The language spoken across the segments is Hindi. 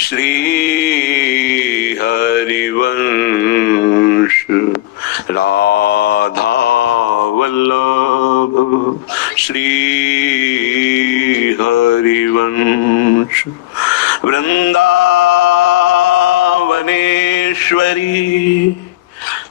श्री हरिवंश राधा वल्लभ श्री हरिवंश वृंदावनेश्वरी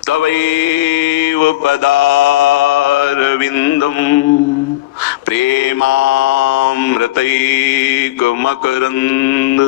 तवैव पदारविंदम प्रेमामृतैकमकरन्द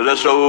रसौघपूर्णम्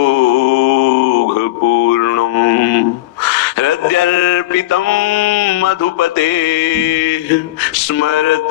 हृद्यर्पितं मधुपते स्मरतापमुग्रं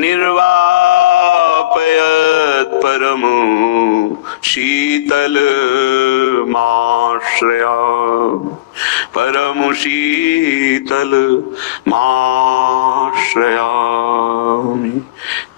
निर्वापयत् परम शीतलमाश्रया परम शीतल माश्रयामि।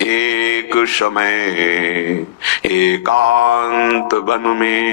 एक समय एकांत वन में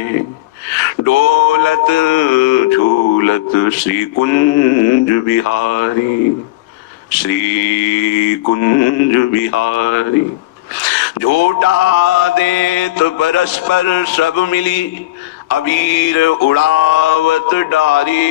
डोलत झूलत श्री कुंज बिहारी श्री कुंज बिहारी झोटा देत परस्पर सब मिली अबीर उड़ावत डारी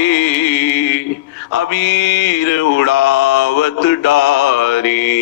अबीर उड़ावत डारी।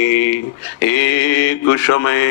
एक समय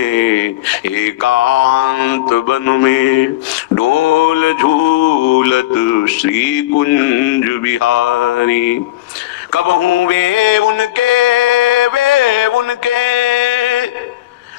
एकांत वन में डोल झूलत श्री कुंज बिहारी कबहू वे उनके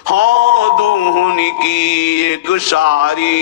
हाँ दूहनी की एक सारी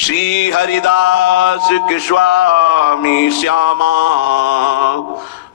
श्री हरिदास के स्वामी श्यामा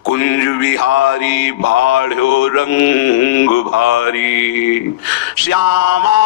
कुंज बिहारी बाढ़ो रंग भारी श्यामा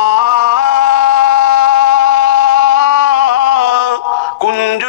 कुंज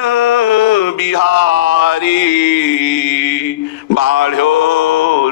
बिहारी बाढ़ो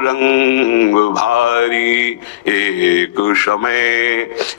रंग भारी। एक समय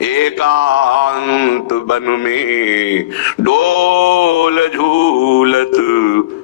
एकांत वन में डोल झूलत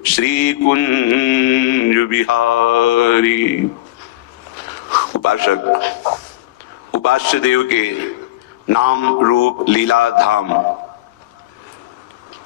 श्री कुंज बिहारी। उपासक उपास्य देव के नाम रूप लीला धाम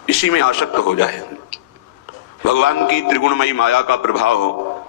इसी में आसक्त हो जाए। भगवान की त्रिगुणमयी माया का प्रभाव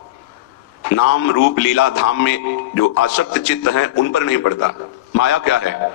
नाम रूप लीला धाम में जो आसक्त चित्त है उन पर नहीं पड़ता। माया क्या है?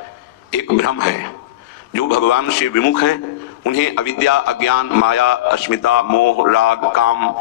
एक भ्रम है। जो भगवान से विमुख हैं उन्हें अविद्या अज्ञान माया अस्मिता मोह राग काम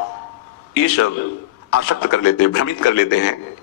ये सब आसक्त कर लेते हैं, भ्रमित कर लेते हैं।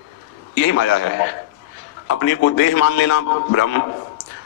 यही माया है। अपने को देह मान लेना भ्रम,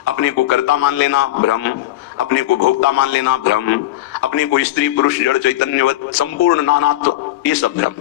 अपने को कर्ता मान लेना भ्रम, अपने को भोक्ता मान लेना भ्रम, अपने को स्त्री पुरुष जड़ चैतन्यवत संपूर्ण नानात्व ये सब भ्रम।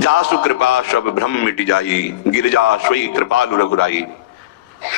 जासु कृपा सब भ्रम मिट जाई गिरजा स्वयं कृपालु रघुराई।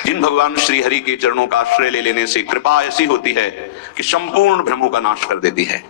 जिन भगवान श्री हरि के चरणों का आश्रय ले लेने से कृपा ऐसी होती है कि संपूर्ण भ्रमों का नाश कर देती है।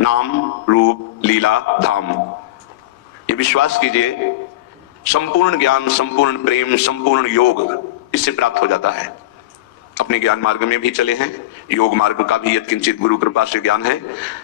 नाम रूप लीला धाम ये विश्वास कीजिए संपूर्ण ज्ञान संपूर्ण प्रेम संपूर्ण योग इससे प्राप्त हो जाता है। अपने ज्ञान मार्ग में भी चले हैं, योग मार्ग का भी यत्किंचित गुरु कृपा से ज्ञान है,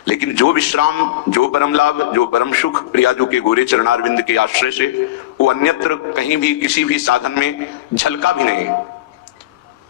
लेकिन जो विश्राम जो परम लाभ जो परम सुख प्रियाजू के गोरे चरणारविंद के आश्रय से वो अन्यत्र कहीं भी किसी भी साधन में झलका भी नहीं।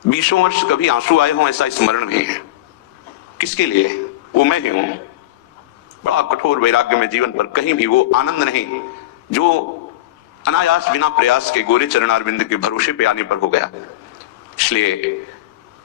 20 वर्ष कभी आंसू आए हों ऐसा स्मरण नहीं है। किसके लिए? वो मैं ही हूं। बड़ा कठोर वैराग्य में जीवन पर कहीं भी वो आनंद नहीं जो अनायास बिना प्रयास के गोरे चरणारविंद के भरोसे पे आने पर हो गया। इसलिए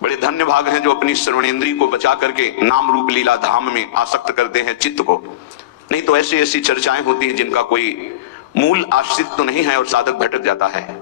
बड़े धन्य भाग हैं जो अपनी श्रवणेंद्री को बचा करके नाम रूप लीला धाम में आसक्त करते हैं चित्त को। नहीं तो ऐसी ऐसी चर्चाएं होती हैं जिनका कोई मूल आश्रित तो नहीं है और साधक भटक जाता है।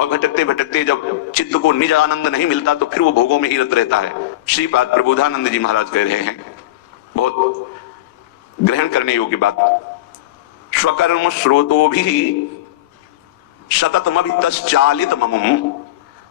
और भटकते भटकते जब चित्त को निज आनंद नहीं मिलता तो फिर वो भोगों में ही रत रहता है। श्रीपाद प्रबोधानंद जी महाराज कह रहे हैं, बहुत ग्रहण करने योग्य बात। स्वकर्म स्रोतो भी सततमभितश्चालित ममुम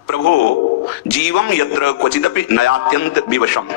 प्रभो जीवम यत्र क्वचिदपि नयात्यंत विवशम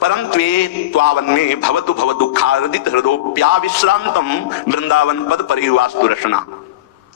परंत्वे त्वावन्मे भवतु भव दुखार्दित हृदोप्याविश्रांतम वृंदावन पद परिवास्तु रचना।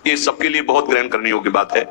ये सबके लिए बहुत ग्रहण करने योग्य बात है।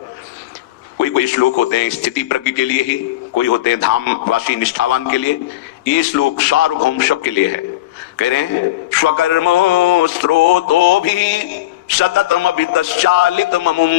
कोई कोई श्लोक होते हैं स्थिति प्रज्ञ के लिए ही, कोई होते हैं धाम वासी निष्ठावान के लिए। ये श्लोक सार्वभौम सबके लिए है। कह रहे हैं स्वकर्मो स्रोतो भी सततम वितश्चालित ममुम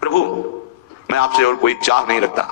प्रभु मैं आपसे और कोई चाह नहीं रखता,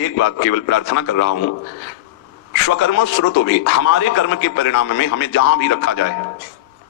एक बात केवल प्रार्थना कर रहा हूं, स्वकर्म स्रोतो भी, हमारे कर्म के परिणाम में हमें जहां भी रखा जाए।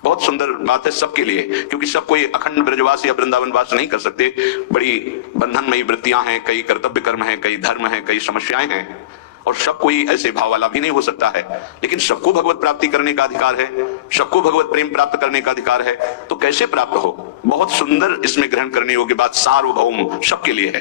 बहुत सुंदर बात है सबके लिए, क्योंकि सब कोई अखंड ब्रजवास या वृंदावन वास नहीं कर सकते। बड़ी बंधनमयी वृत्तियां हैं, कई कर्तव्य कर्म हैं, कई धर्म हैं, कई समस्याएं हैं, और सब कोई ऐसे भाव वाला भी नहीं हो सकता है। लेकिन सबको भगवत प्राप्ति करने का अधिकार है, सबको भगवत प्रेम प्राप्त करने का अधिकार है। तो कैसे प्राप्त हो? बहुत सुंदर इसमें ग्रहण करने योग्य बात सार्वभौम सबके लिए है।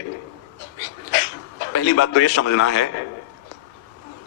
पहली बात तो यह समझना है,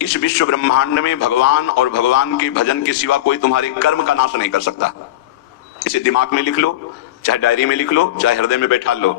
इस विश्व ब्रह्मांड में भगवान और भगवान के भजन के सिवा कोई तुम्हारे कर्म का नाश नहीं कर सकता। इसे दिमाग में लिख लो, चाहे डायरी में लिख लो, चाहे हृदय में बैठा लो।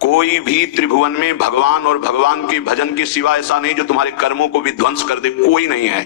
कोई भी त्रिभुवन में भगवान और भगवान के भजन के सिवा ऐसा नहीं जो तुम्हारे कर्मों को विध्वंस कर दे, कोई नहीं है।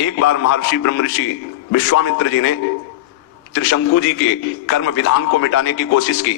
एक बार महर्षि ब्रह्म ऋषि विश्वामित्र जी ने त्रिशंकु जी के कर्म विधान को मिटाने की कोशिश की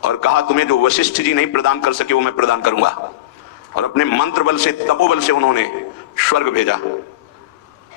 और कहा तुम्हें जो वशिष्ठ जी नहीं प्रदान कर सके वो मैं प्रदान करूंगा। और अपने मंत्र बल से, तपोबल से उन्होंने स्वर्ग भेजा।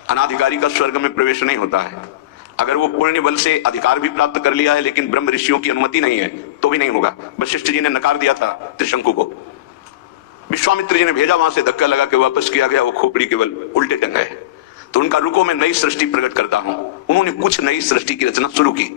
अनाधिकारी का स्वर्ग में प्रवेश नहीं होता है। अगर वो पुण्य बल से अधिकार भी प्राप्त कर लिया है लेकिन ब्रह्म ऋषियों की अनुमति नहीं है तो भी नहीं होगा। वशिष्ठ जी ने नकार दिया था त्रिशंकु को, विश्वामित्र जी ने भेजा, वहां से धक्का लगा के वापस किया गया, वो खोपड़ी केवल उल्टे टंग गए। तो उनका रुको मैं नई सृष्टि प्रकट करता हूं। उन्होंने कुछ नई सृष्टि की रचना शुरू की।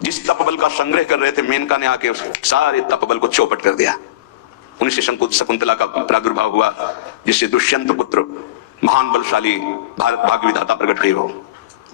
जिस तपबल का संग्रह कर रहे थे, मेनका ने आके उस सारे तपबल को चौपट कर दिया। उन्हीं से शकुंतला का प्रादुर्भाव हुआ, जिससे दुष्यंत पुत्र महान बलशाली भारत भाग्य विधाता प्रकट हुए हो।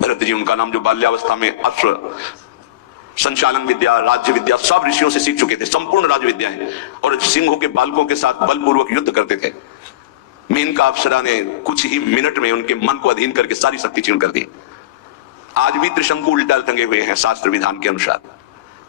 भरत जी उनका नाम, जो बाल्यावस्था में अश्व संचालन विद्या, राज्य विद्या सब ऋषियों से सीख चुके थे, संपूर्ण राज्य विद्याएं, और सिंहों के बालकों के साथ बलपूर्वक युद्ध करते थे। मेनका अप्सरा ने कुछ ही मिनट में उनके मन को अधीन करके सारी शक्ति छीन कर दी। आज भी त्रिशंकु उल्टा टंगे हुए हैं शास्त्र विधान के अनुसार।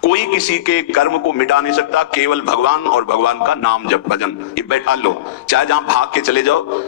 कोई किसी के कर्म को मिटा नहीं सकता, केवल भगवान और भगवान का नाम जप भजन, ये बैठा लो। चाहे जहां भाग के चले जाओ,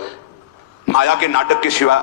माया के नाटक के सिवा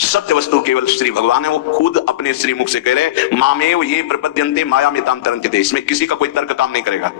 सत्य वस्तु केवल श्री भगवान है। वो खुद अपने श्री मुख से कह रहे, मामेव ये प्रपद्यन्ते माया में ताम तरन्ते। इसमें किसी का कोई तर्क काम नहीं करेगा।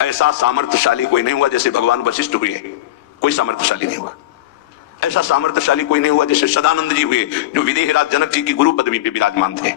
ऐसा सामर्थ्यशाली कोई नहीं हुआ जैसे भगवान वशिष्ठ हुए, कोई सामर्थ्यशाली नहीं हुआ। ऐसा सामर्थ्यशाली कोई नहीं हुआ जैसे सदानंद जी हुए, जो विदेहराज जनक जी की गुरु पदवी पे विराजमान थे।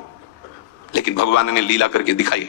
लेकिन भगवान ने लीला करके दिखाई।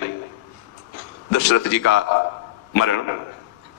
दशरथ जी का मरण,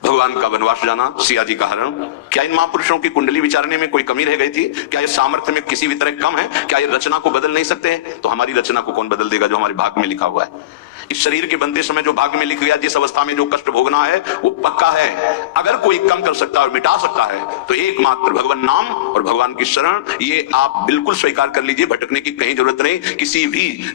भगवान का वनवास जाना, सिया जी का हरण, क्या इन महापुरुषों की कुंडली विचारने में कोई कमी रह गई थी? क्या ये सामर्थ्य में किसी भी तरह कम है? क्या ये रचना को बदल नहीं सकते हैं? तो हमारी रचना को कौन बदल देगा जो हमारे भाग्य में लिखा हुआ है? इस शरीर के बनते समय जो भाग्य में लिख गया, जिस अवस्था में जो कष्ट भोगना है वो पक्का है। अगर कोई कम कर सकता है और मिटा सकता है तो एकमात्र भगवान नाम और भगवान की शरण, ये आप बिल्कुल स्वीकार कर लीजिए। भटकने की कहीं जरूरत नहीं। किसी भी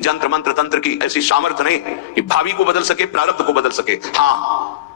जंत्र मंत्र तंत्र की ऐसी सामर्थ्य नहीं कि भावी को बदल सके, प्रारब्ध को बदल सके। हाँ,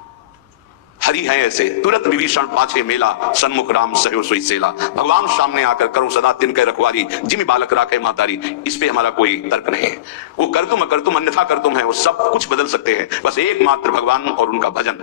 हरि है ऐसे, तुरंत विभीषण पाछे मेला, सन्मुख राम सहयो सोई सेला। भगवान सामने आकर करूं सदा तिनके रखवारी, जिमि बालक राखे मातारी। इस पे हमारा कोई तर्क नहीं है। वो कर तुम अकर तुम अन्यथा कर तुम है, वो सब कुछ बदल सकते हैं, बस एकमात्र भगवान और उनका भजन।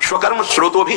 स्वकर्म स्रोतो भी,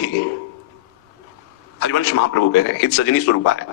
हरिवंश महाप्रभु कह रहे हैं, इत सजनी स्वरूपा है।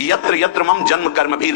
यत्र यत्र मम जन्म कर्म भी,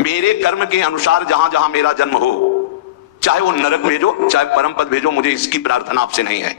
मेरे कर्म के अनुसार जहां जहां मेरा जन्म हो, चाहे वो नरक भेजो चाहे परम पद भेजो, मुझे इसकी प्रार्थना आपसे नहीं है।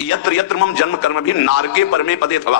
यत्र यत्र मम जन्म कर्म भी नारके परमे पदे थवा,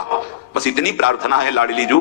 बस इतनी प्रार्थना है लाडली जू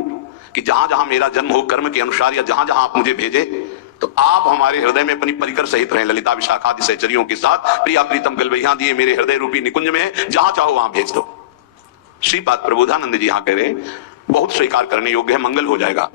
कि जहां जहां मेरा जन्म हो कर्म के अनुसार, या जहां जहां आप मुझे भेजे, तो आप हमारे हृदय में अपनी परिकर सहित रहे, ललिता विशाखादि सहचरियों के साथ। प्रिया प्रीतम गलवैया दिए मेरे हृदय रूपी निकुंज में, जहां चाहो वहां भेज दो। श्रीपाद प्रबोधानंद जी यहां कह रहे, बहुत स्वीकार करने योग्य है, मंगल हो जाएगा।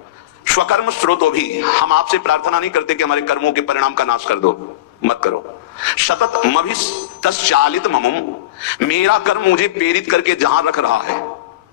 स्वकर्म स्रोतो भी, हम आपसे प्रार्थना नहीं करते कि हमारे कर्मों के परिणाम का नाश कर दो, मत करो। सतत मभिस्तश्चालित ममुम, मेरा कर्म मुझे प्रेरित करके जहां रख रहा है,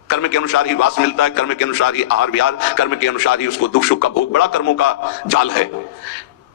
कर्म के अनुसार ही वास मिलता है, कर्म के अनुसार ही आहार विहार, कर्म के अनुसार ही उसको दुख सुख का भोग, बड़ा कर्मों का जाल है।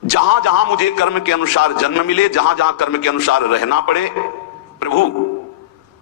जहां जहां मुझे कर्म के अनुसार जन्म मिले, जहां जहां कर्म के अनुसार रहना पड़े, प्रभु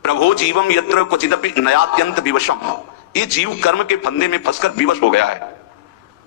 प्रभो जीवम यत्र क्वचिदपि नयात्यंत विवशम, ये जीव कर्म के फंदे में फंसकर विवश हो गया है,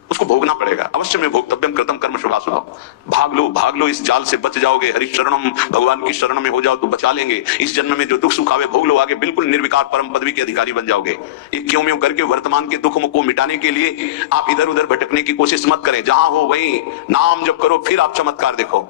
उसको भोगना पड़ेगा। अवश्य में भोक्तव्यम कृतम कर्म शुभाशुभम। भाग लो इस जाल से बच जाओगे। हरि शरणम, भगवान की शरण में हो जाओ तो बचा लेंगे। इस जन्म में जो दुख सुख आवे भोग लो, आगे बिल्कुल निर्विकार परम पदवी के अधिकारी बन जाओगे। ये क्यों म्यों करके वर्तमान के दुख को मिटाने के लिए आप इधर उधर भटकने की कोशिश मत करें। जहां हो वहीं नाम जप करो, फिर आप चमत्कार देखो।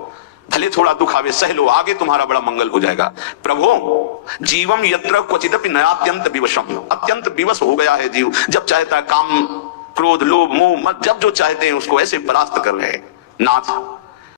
भले थोड़ा दुख आवे सह लो, आगे तुम्हारा बड़ा मंगल हो जाएगा। प्रभो जीवम यत्र क्वचिदपि नयात्यंत विवशम, अत्यंत विवश हो गया है जीव। जब चाहता है काम क्रोध लोभ मोह मत, जब जो चाहते हैं उसको ऐसे परास्त कर रहे हैं। नाथ